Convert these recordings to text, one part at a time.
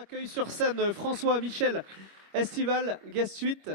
accueille sur scène François-Michel Estival, guest suite,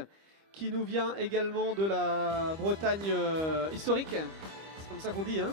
qui nous vient également de la Bretagne historique. C'est comme ça qu'on dit, hein?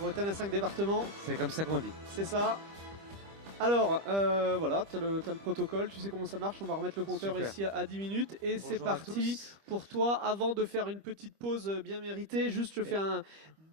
Bretagne à 5 départements. C'est comme ça qu'on dit. C'est ça. Alors, voilà, tu as, le protocole, tu sais comment ça marche, on va remettre le compteur Super. ici à 10 minutes et c'est Bonjour à parti tous. pour toi. Avant de faire une petite pause bien méritée, juste je fais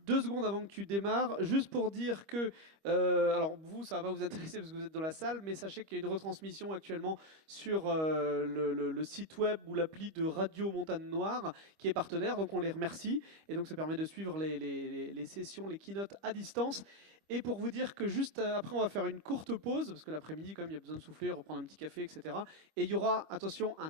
2 secondes avant que tu démarres, juste pour dire que, alors vous, ça va pas vous intéresser parce que vous êtes dans la salle, mais sachez qu'il y a une retransmission actuellement sur le site web ou l'appli de Radio Montagne Noire qui est partenaire, donc on les remercie et donc ça permet de suivre les sessions, les keynotes à distance. Et pour vous dire que juste après, on va faire une courte pause, parce que l'après-midi, quand même, il y a besoin de souffler, reprendre un petit café, etc. Et il y aura, attention, un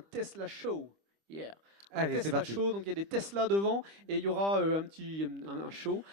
Tesla Show. Yeah. Un Allez, c'est Tesla parti. Show, donc il y a des Tesla devant, et il y aura un show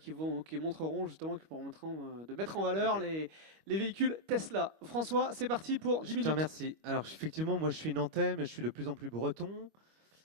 qui montreront justement, qui permettront de mettre en valeur Ok. les véhicules Tesla. François, c'est parti pour 10 Je te minutes. remercie. Alors, effectivement, moi je suis nantais, mais je suis de plus en plus breton.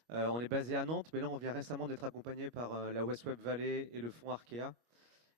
On est basé à Nantes, mais là on vient récemment d'être accompagné par la West Web Valley et le fonds Arkea.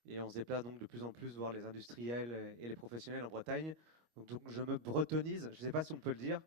Et on se déplace donc de plus en plus voir les industriels et les professionnels en Bretagne. Donc je me bretonise, je ne sais pas si on peut le dire,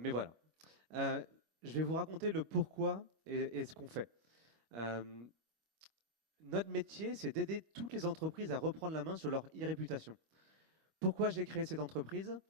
mais voilà. Euh, je vais vous raconter le pourquoi et ce qu'on fait. Euh, Notre métier, c'est d'aider toutes les entreprises à reprendre la main sur leur e-réputation. Pourquoi j'ai créé cette entreprise?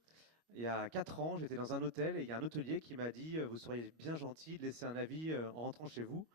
Il y a 4 ans, j'étais dans un hôtel et il y a un hôtelier qui m'a dit vous seriez bien gentil de laisser un avis en rentrant chez vous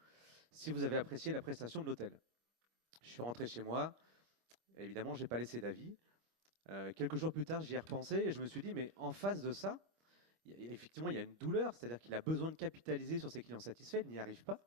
si vous avez apprécié la prestation de l'hôtel. Je suis rentré chez moi, évidemment, je n'ai pas laissé d'avis. Quelques jours plus tard, j'y ai repensé et je me suis dit mais en face de ça, effectivement, il y a une douleur, c'est-à-dire qu'il a besoin de capitaliser sur ses clients satisfaits, il n'y arrive pas,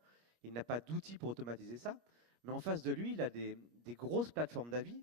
il n'a pas d'outils pour automatiser ça, mais en face de lui, il a des grosses plateformes d'avis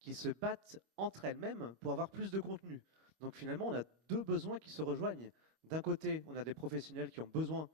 qui se battent entre elles-mêmes pour avoir plus de contenu. Donc finalement, on a deux besoins qui se rejoignent. D'un côté, on a des professionnels qui ont besoin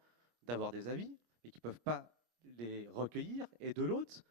d'avoir des avis et qui ne peuvent pas les recueillir, et de l'autre,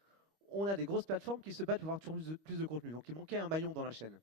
on a des grosses plateformes qui se battent pour avoir toujours plus de contenu. Donc il manquait un maillon dans la chaîne.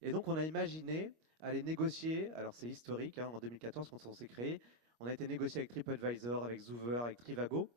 Et donc on a imaginé aller négocier, alors c'est historique, hein, en 2014 quand on s'est créé, on a été négocié avec TripAdvisor, avec Zoover, avec Trivago,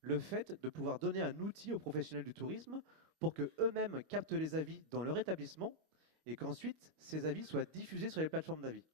le fait de pouvoir donner un outil aux professionnels du tourisme pour que eux-mêmes captent les avis dans leur établissement et qu'ensuite ces avis soient diffusés sur les plateformes d'avis.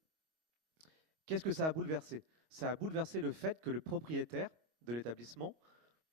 Qu'est-ce que ça a bouleversé? Ça a bouleversé le fait que le propriétaire de l'établissement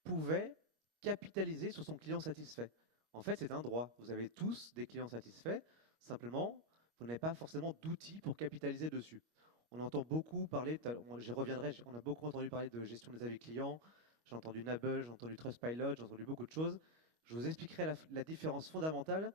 pouvait capitaliser sur son client satisfait. En fait, c'est un droit. Vous avez tous des clients satisfaits, simplement, vous n'avez pas forcément d'outils pour capitaliser dessus. On entend beaucoup parler, j'y reviendrai, on a beaucoup entendu parler de gestion des avis clients, j'ai entendu Nabble, j'ai entendu Trustpilot, j'ai entendu beaucoup de choses. Je vous expliquerai la différence fondamentale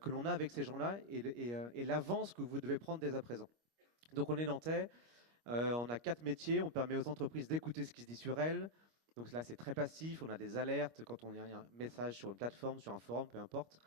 que l'on a avec ces gens-là et l'avance que vous devez prendre dès à présent. Donc on est nantais, on a 4 métiers, on permet aux entreprises d'écouter ce qui se dit sur elles. Donc là, c'est très passif, on a des alertes quand on a un message sur une plateforme, sur un forum, peu importe.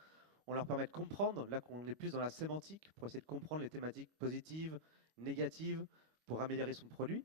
On leur permet de comprendre, là qu'on est plus dans la sémantique, pour essayer de comprendre les thématiques positives, négatives, pour améliorer son produit.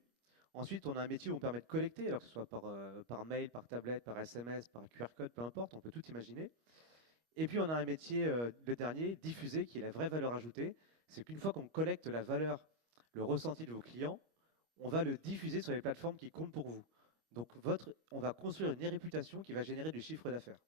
Ensuite, on a un métier où on permet de collecter, alors que ce soit par mail, par tablette, par SMS, par QR code, peu importe, on peut tout imaginer. Et puis on a un métier, le dernier, diffuser, qui est la vraie valeur ajoutée. C'est qu'une fois qu'on collecte la valeur, le ressenti de vos clients, on va le diffuser sur les plateformes qui comptent pour vous. Donc on va construire une réputation qui va générer du chiffre d'affaires.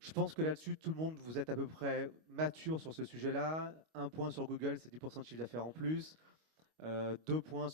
Je pense que là-dessus, tout le monde, vous êtes à peu près mature sur ce sujet-là. Un point sur Google, c'est 10% de chiffre d'affaires en plus. 1 point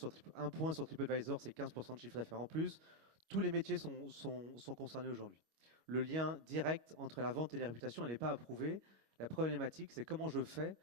sur TripAdvisor, c'est 15% de chiffre d'affaires en plus. Tous les métiers sont concernés aujourd'hui. Le lien direct entre la vente et la réputation, elle n'est pas approuvée. La problématique, c'est comment je fais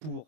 pour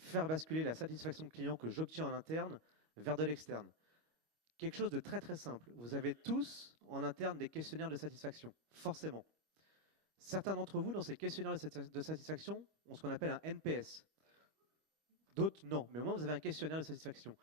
faire basculer la satisfaction client que j'obtiens en interne vers de l'externe. Quelque chose de très très simple. Vous avez tous en interne des questionnaires de satisfaction, forcément. Certains d'entre vous, dans ces questionnaires de satisfaction, ont ce qu'on appelle un NPS. D'autres, non. Mais au moins, vous avez un questionnaire de satisfaction.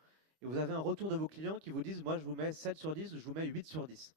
Et vous avez un retour de vos clients qui vous disent, moi, je vous mets 7 sur 10, je vous mets 8 sur 10.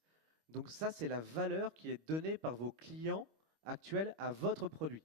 Donc ça, c'est la valeur qui est donnée par vos clients actuels à votre produit.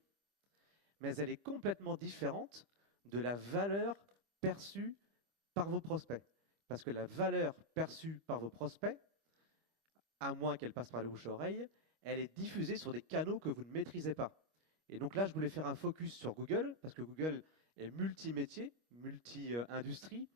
Mais elle est complètement différente de la valeur perçue par vos prospects. Parce que la valeur perçue par vos prospects, à moins qu'elle passe par le bouche-oreille, elle est diffusée sur des canaux que vous ne maîtrisez pas. Et donc là, je voulais faire un focus sur Google, parce que Google est multi-métier, multi-industrie,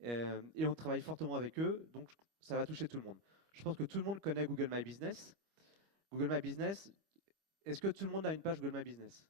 et on travaille fortement avec eux, donc ça va toucher tout le monde. Je pense que tout le monde connaît Google My Business. Google My Business, est-ce que tout le monde a une page Google My Business?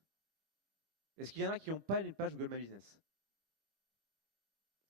Est-ce qu'il y en a qui n'ont pas une page Google My Business?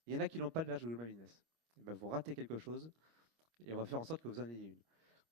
Il y en a qui n'ont pas de page Google My Business. Eh ben, vous ratez quelque chose et on va faire en sorte que vous en ayez une.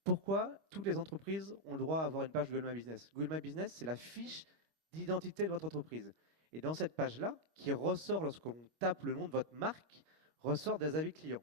Pourquoi toutes les entreprises ont le droit à avoir une page Google My Business? Google My Business, c'est la fiche d'identité de votre entreprise. Et dans cette page-là, qui ressort lorsqu'on tape le nom de votre marque, ressort des avis clients.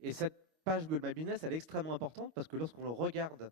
Et cette page Google My Business, elle est extrêmement importante parce que lorsqu'on regarde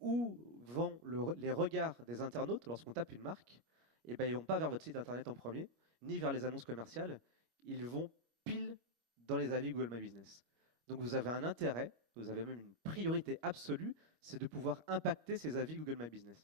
où vont les regards des internautes lorsqu'on tape une marque, eh ben, ils ne vont pas vers votre site internet en premier, ni vers les annonces commerciales, ils vont pile dans les avis Google My Business. Donc vous avez un intérêt, vous avez même une priorité absolue, c'est de pouvoir impacter ces avis Google My Business.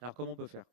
Alors comment on peut faire?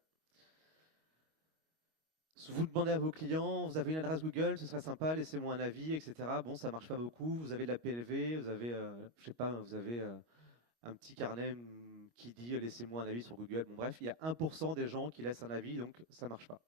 Vous demandez à vos clients, vous avez une adresse Google, ce serait sympa, laissez-moi un avis, etc. Bon, ça marche pas beaucoup, vous avez de la PLV, vous avez, je sais pas, vous avez un petit carnet qui dit laissez-moi un avis sur Google. Bon, bref, il y a 1% des gens qui laissent un avis, donc ça marche pas.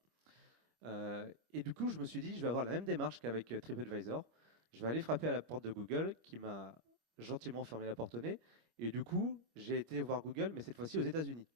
Et du coup, je me suis dit, je vais avoir la même démarche qu'avec TripAdvisor. Je vais aller frapper à la porte de Google, qui m'a gentiment fermé la porte au nez. Et du coup, j'ai été voir Google, mais cette fois-ci aux États-Unis.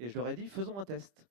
Et je leur ai dit, faisons un test.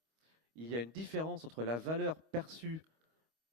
Il y a une différence entre la valeur perçue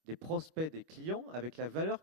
des prospects, des clients, avec la valeur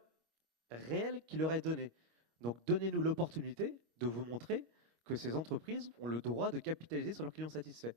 réelle qui leur est donnée. Donc, donnez-nous l'opportunité de vous montrer que ces entreprises ont le droit de capitaliser sur leurs clients satisfaits.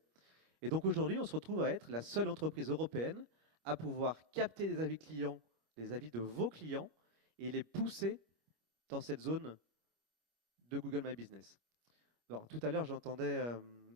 Et donc aujourd'hui, on se retrouve à être la seule entreprise européenne à pouvoir capter des avis clients, les avis de vos clients, et les pousser dans cette zone de Google My Business. Alors, tout à l'heure, j'entendais,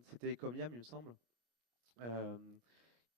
c'était Ecomiam, il me semble, euh,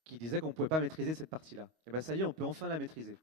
qui disait qu'on ne pouvait pas maîtriser cette partie-là. Et bien ça y est, on peut enfin la maîtriser.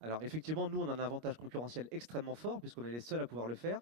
Alors effectivement, nous, on a un avantage concurrentiel extrêmement fort, puisqu'on est les seuls à pouvoir le faire,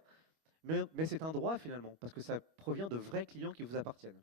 mais c'est un droit finalement, parce que ça provient de vrais clients qui vous appartiennent.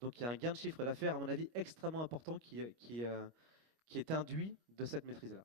Donc il y a un gain de chiffre d'affaires, à mon avis, extrêmement important qui est induit de cette maîtrise-là.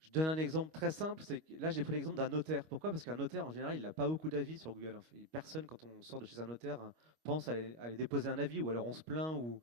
Je donne un exemple très simple, c'est que là j'ai pris l'exemple d'un notaire. Pourquoi? Parce qu'un notaire, en général, il n'a pas beaucoup d'avis sur Google. Personne, quand on sort de chez un notaire, pense à aller déposer un avis, ou alors on se plaint, ou...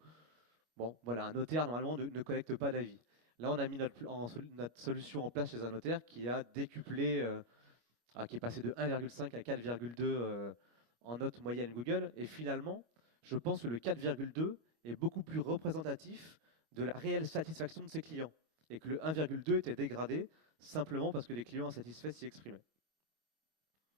Bon, voilà, un notaire, normalement, ne collecte pas d'avis. Là, on a mis notre solution en place chez un notaire qui a décuplé, qui est passé de 1,5 à 4,2 en note moyenne Google. Et finalement, je pense que le 4,2 est beaucoup plus représentatif de la réelle satisfaction de ses clients. Et que le 1,2 était dégradé simplement parce que les clients insatisfaits s'y exprimaient.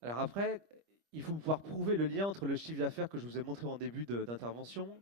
Alors après, il faut pouvoir prouver le lien entre le chiffre d'affaires que je vous ai montré en début d'intervention,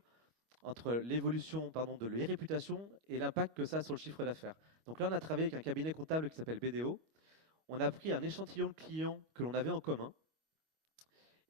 entre l'évolution de les réputations et l'impact que ça a sur le chiffre d'affaires. Donc là, on a travaillé avec un cabinet comptable qui s'appelle BDO. On a pris un échantillon de clients que l'on avait en commun,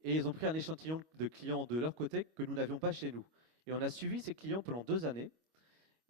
et ils ont pris un échantillon de clients de leur côté que nous n'avions pas chez nous. Et on a suivi ces clients pendant 2 années,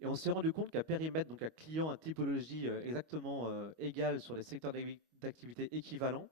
et on s'est rendu compte qu'à périmètre, donc à clients, à typologie exactement égale sur les secteurs d'activité équivalents,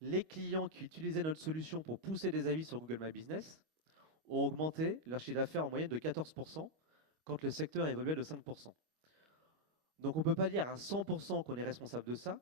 les clients qui utilisaient notre solution pour pousser des avis sur Google My Business ont augmenté leur chiffre d'affaires en moyenne de 14%, quand le secteur évoluait de 5%. Donc on ne peut pas dire à 100% qu'on est responsable de ça,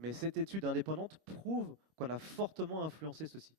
mais cette étude indépendante prouve qu'on a fortement influencé ceci.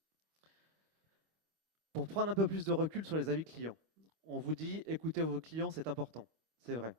Pour prendre un peu plus de recul sur les avis clients, on vous dit écoutez vos clients, c'est important, c'est vrai.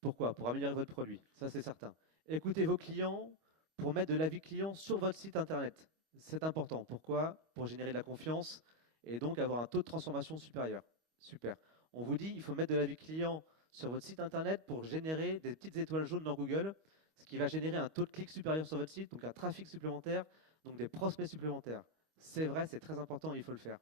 Pourquoi? Pour améliorer votre produit, ça c'est certain. Écoutez vos clients pour mettre de l'avis client sur votre site internet, c'est important. Pourquoi? Pour générer de la confiance et donc avoir un taux de transformation supérieur. Super. On vous dit il faut mettre de l'avis client sur votre site internet pour générer des petites étoiles jaunes dans Google, ce qui va générer un taux de clic supérieur sur votre site, donc un trafic supplémentaire, donc des prospects supplémentaires. C'est vrai, c'est très important, il faut le faire.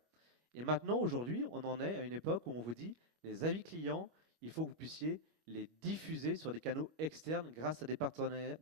Et maintenant, aujourd'hui, on en est à une époque où on vous dit les avis clients, il faut que vous puissiez les diffuser sur des canaux externes grâce à des partenariats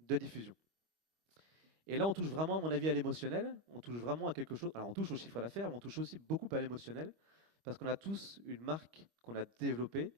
de diffusion. Et là, on touche vraiment, à mon avis, à l'émotionnel, on touche vraiment à quelque chose, alors on touche au chiffre d'affaires, mais on touche aussi beaucoup à l'émotionnel, parce qu'on a tous une marque qu'on a développée,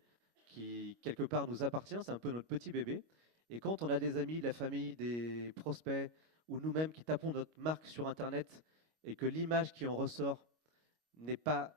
qui quelque part nous appartient, c'est un peu notre petit bébé, et quand on a des amis, de la famille, des prospects, ou nous-mêmes qui tapons notre marque sur Internet, et que l'image qui en ressort n'est pas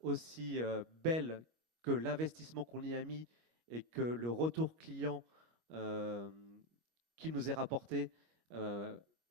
aussi belle que l'investissement qu'on y a mis, et que le retour client qui nous est rapporté,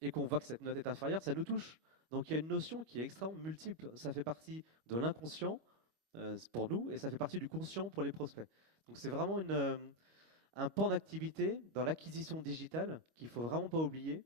et qu'on voit que cette note est inférieure, ça nous touche. Donc il y a une notion qui est extrêmement multiple. Ça fait partie de l'inconscient pour nous, et ça fait partie du conscient pour les prospects. Donc c'est vraiment un pan d'activité dans l'acquisition digitale qu'il ne faut vraiment pas oublier.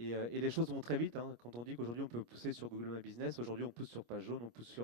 Et les choses vont très vite, hein. Quand on dit qu'aujourd'hui on peut pousser sur Google My Business, aujourd'hui on pousse sur Page Jaune, on pousse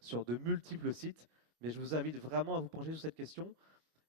sur de multiples sites. Mais je vous invite vraiment à vous pencher sur cette question,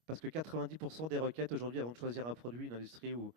parce que 90% des requêtes aujourd'hui avant de choisir un produit, une industrie ou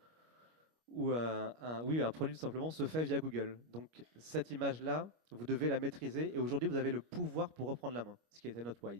oui, un produit tout simplement se fait via Google. Donc cette image-là, vous devez la maîtriser et aujourd'hui vous avez le pouvoir pour reprendre la main, ce qui était notre why.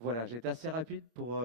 Voilà, j'ai été assez rapide pour...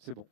c'est bon,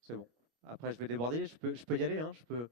c'est bon. Après je vais déborder, je peux y aller, hein, je peux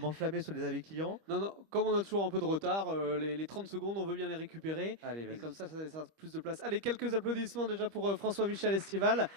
m'enflammer sur les avis clients. Non, non, comme on a toujours un peu de retard, les 30 secondes, on veut bien les récupérer. Allez, Et vas-y. comme ça a plus de place. Allez, quelques applaudissements déjà pour François Michel Estival.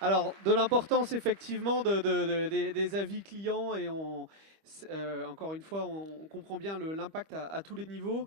Alors, de l'importance effectivement des avis clients et encore une fois, on comprend bien l'impact à tous les niveaux.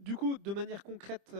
Du coup, de manière concrète,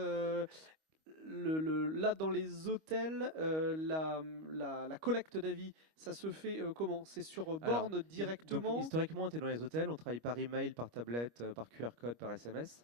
là dans les hôtels, la collecte d'avis, ça se fait comment? C'est sur Alors, borne directement? historiquement, on était dans les hôtels, on travaille par email, par tablette, par QR code, par SMS.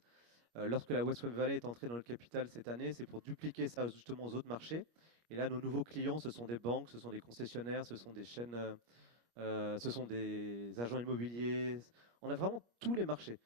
Lorsque la West Web Valley est entrée dans le capital cette année, c'est pour dupliquer ça justement aux autres marchés. Et là, nos nouveaux clients, ce sont des banques, ce sont des concessionnaires, ce sont des chaînes, ce sont des agents immobiliers. On a vraiment tous les marchés.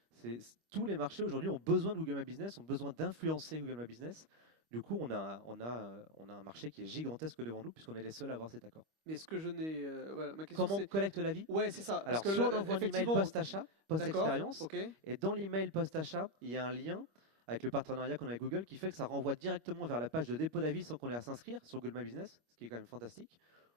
Tous les marchés aujourd'hui ont besoin de Google My Business, ont besoin d'influencer Google My Business. Du coup, on a un marché qui est gigantesque devant nous, puisqu'on est les seuls à avoir cet accord. Mais ce que je n'ai. Voilà, ma question Comment on c'est. collecte l'avis? Ouais, c'est ça. Alors, Parce que soit on envoie un email effectivement. post-achat, D'accord, post-expérience, ok. et dans l'email post-achat, il y a un lien avec le partenariat qu'on a avec Google qui fait que ça renvoie directement vers la page de dépôt d'avis sans qu'on ait à s'inscrire sur Google My Business, ce qui est quand même fantastique.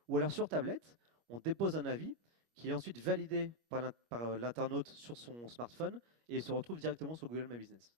Ou alors sur tablette, on dépose un avis qui est ensuite validé par l'internaute sur son smartphone et il se retrouve directement sur Google My Business.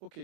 Ok.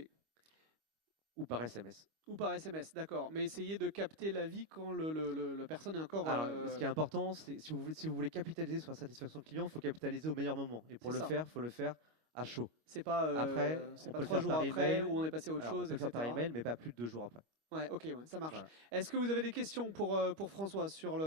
Ou par SMS. Ou par SMS, d'accord. Mais essayez de capter l'avis quand la personne est encore. Alors, ce qui est important, c'est si vous voulez capitaliser sur la satisfaction client, il faut capitaliser au meilleur moment. Et pour le faire, il faut le faire à chaud. C'est pas, après, c'est on pas peut le 3 faire jours par après email. où on est passé à autre Alors, chose, on peut le etc. faire par email, mais pas plus de 2 jours après. Ouais, ok, ouais, ça marche. Voilà. Est-ce que vous avez des questions pour François sur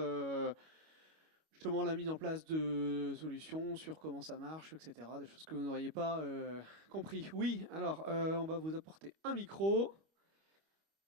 justement la mise en place de solutions, sur comment ça marche, etc. Des choses que vous n'auriez pas compris. Oui, alors on va vous apporter un micro.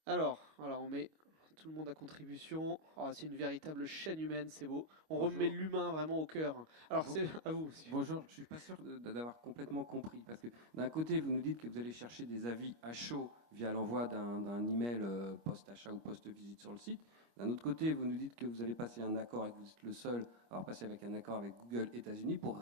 Alors, voilà, on met tout le monde à contribution. Oh, c'est une véritable chaîne humaine, c'est beau. On Bonjour. remet l'humain vraiment au cœur. Alors, c'est à vous. Bonjour, je suis pas sûr d'avoir complètement compris parce que d'un côté vous nous dites que vous allez chercher des avis à chaud via l'envoi d'un email post-achat ou post-visite sur le site. D'un autre côté, vous nous dites que vous allez passer un accord et que vous êtes le seul à avoir passé avec un accord avec Google États-Unis pour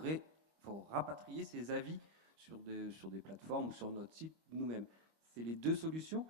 rapatrier ces avis sur des plateformes ou sur notre site nous-mêmes. C'est les deux solutions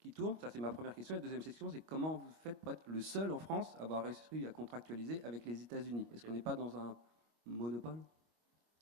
qui tournent. Ça, c'est ma première question. La deuxième question, c'est comment vous faites pour être le seul en France à avoir réussi à contractualiser avec les États-Unis? Est-ce qu'on n'est pas dans un monopole?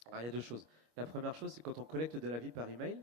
Alors, il y a deux choses. La première chose, c'est quand on collecte de l'avis par email,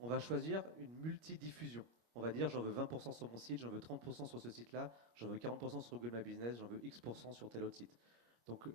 on va choisir une multidiffusion. On va dire j'en veux 20% sur mon site, j'en veux 30% sur ce site-là, j'en veux 40% sur Google My Business, j'en veux X% sur tel autre site. Donc,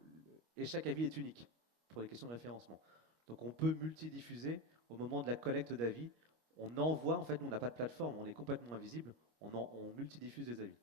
et chaque avis est unique pour les questions de référencement. Donc on peut multidiffuser au moment de la collecte d'avis. On envoie, en fait, nous on n'a pas de plateforme, on est complètement invisible, on multidiffuse des avis.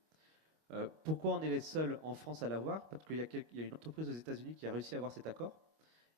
Pourquoi on est les seuls en France à l'avoir? Parce qu'il y a une entreprise aux États-Unis qui a réussi à avoir cet accord,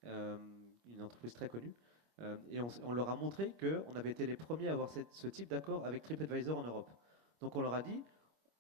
une entreprise très connue, et on leur a montré qu'on avait été les premiers à avoir ce type d'accord avec TripAdvisor en Europe. Donc on leur a dit,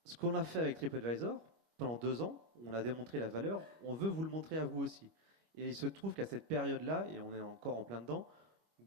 ce qu'on a fait avec TripAdvisor, pendant 2 ans, on a démontré la valeur, on veut vous le montrer à vous aussi. Et il se trouve qu'à cette période-là, et on est encore en plein dedans,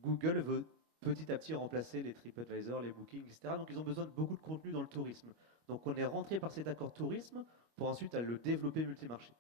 Google veut petit à petit remplacer les TripAdvisor, les bookings, etc. Donc ils ont besoin de beaucoup de contenu dans le tourisme. Donc on est rentré par cet accord tourisme pour ensuite le développer multimarché.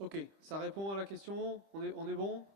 Ok, ça répond à la question. On est bon?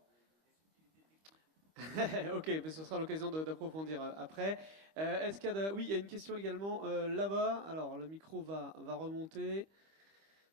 Ok, mais ce sera l'occasion d'approfondir après. Est-ce qu'il y a oui, il y a une question également là-bas. Alors le micro va remonter,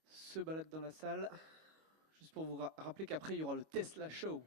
se balade dans la salle. Juste pour vous rappeler qu'après il y aura le Tesla Show.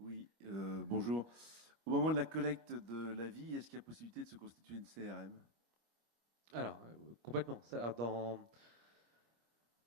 Oui, bonjour. Au moment de la collecte de l'avis, est-ce qu'il y a possibilité de se constituer une CRM? Alors, complètement. Alors, dans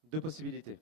deux possibilités.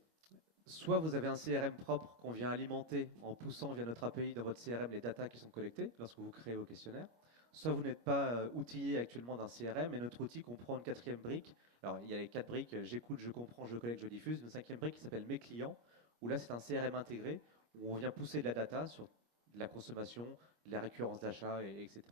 Soit vous avez un CRM propre qu'on vient alimenter en poussant via notre API dans votre CRM les datas qui sont collectées lorsque vous créez vos questionnaires. Soit vous n'êtes pas outillé actuellement d'un CRM et notre outil comprend une quatrième brique. Alors il y a les 4 briques, j'écoute, je comprends, je collecte, je diffuse. Une cinquième brique qui s'appelle mes clients, où là c'est un CRM intégré, où on vient pousser de la data sur de la consommation, de la récurrence d'achat, etc., etc.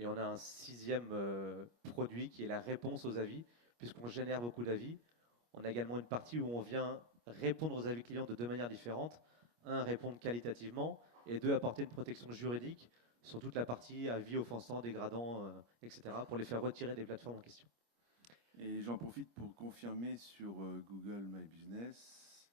Et on a un sixième produit qui est la réponse aux avis, puisqu'on génère beaucoup d'avis. On a également une partie où on vient répondre aux avis clients de deux manières différentes. Un, répondre qualitativement, et deux, apporter une protection juridique sur toute la partie avis offensant, dégradant, etc., pour les faire retirer des plateformes en question. Et j'en profite pour confirmer sur Google My Business,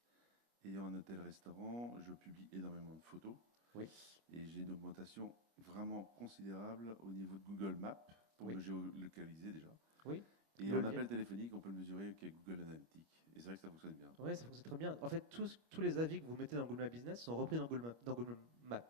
ayant un hôtel-restaurant, je publie énormément de photos. Oui. Et j'ai une augmentation vraiment considérable au niveau de Google Maps, pour Oui. me géolocaliser déjà. Oui. Et en appel téléphonique, on peut le mesurer avec Google Analytics. Et c'est vrai que ça fonctionne bien. Oui, ça fonctionne très bien. En fait, tous les avis que vous mettez dans Google My Business sont repris dans Google Maps.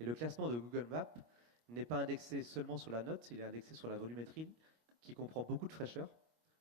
Et le classement de Google Maps n'est pas indexé seulement sur la note, il est indexé sur la volumétrie, qui comprend beaucoup de fraîcheur.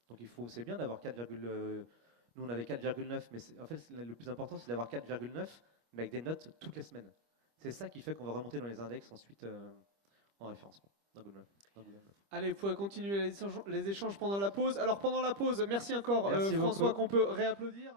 Donc c'est bien d'avoir 4, nous on avait 4,9, mais en fait le plus important c'est d'avoir 4,9, mais avec des notes toutes les semaines. C'est ça qui fait qu'on va remonter dans les index ensuite en référencement dans Google Maps. Allez, vous pouvez continuer les échanges pendant la pause. Alors pendant la pause, merci encore Merci François beaucoup. qu'on peut réapplaudir.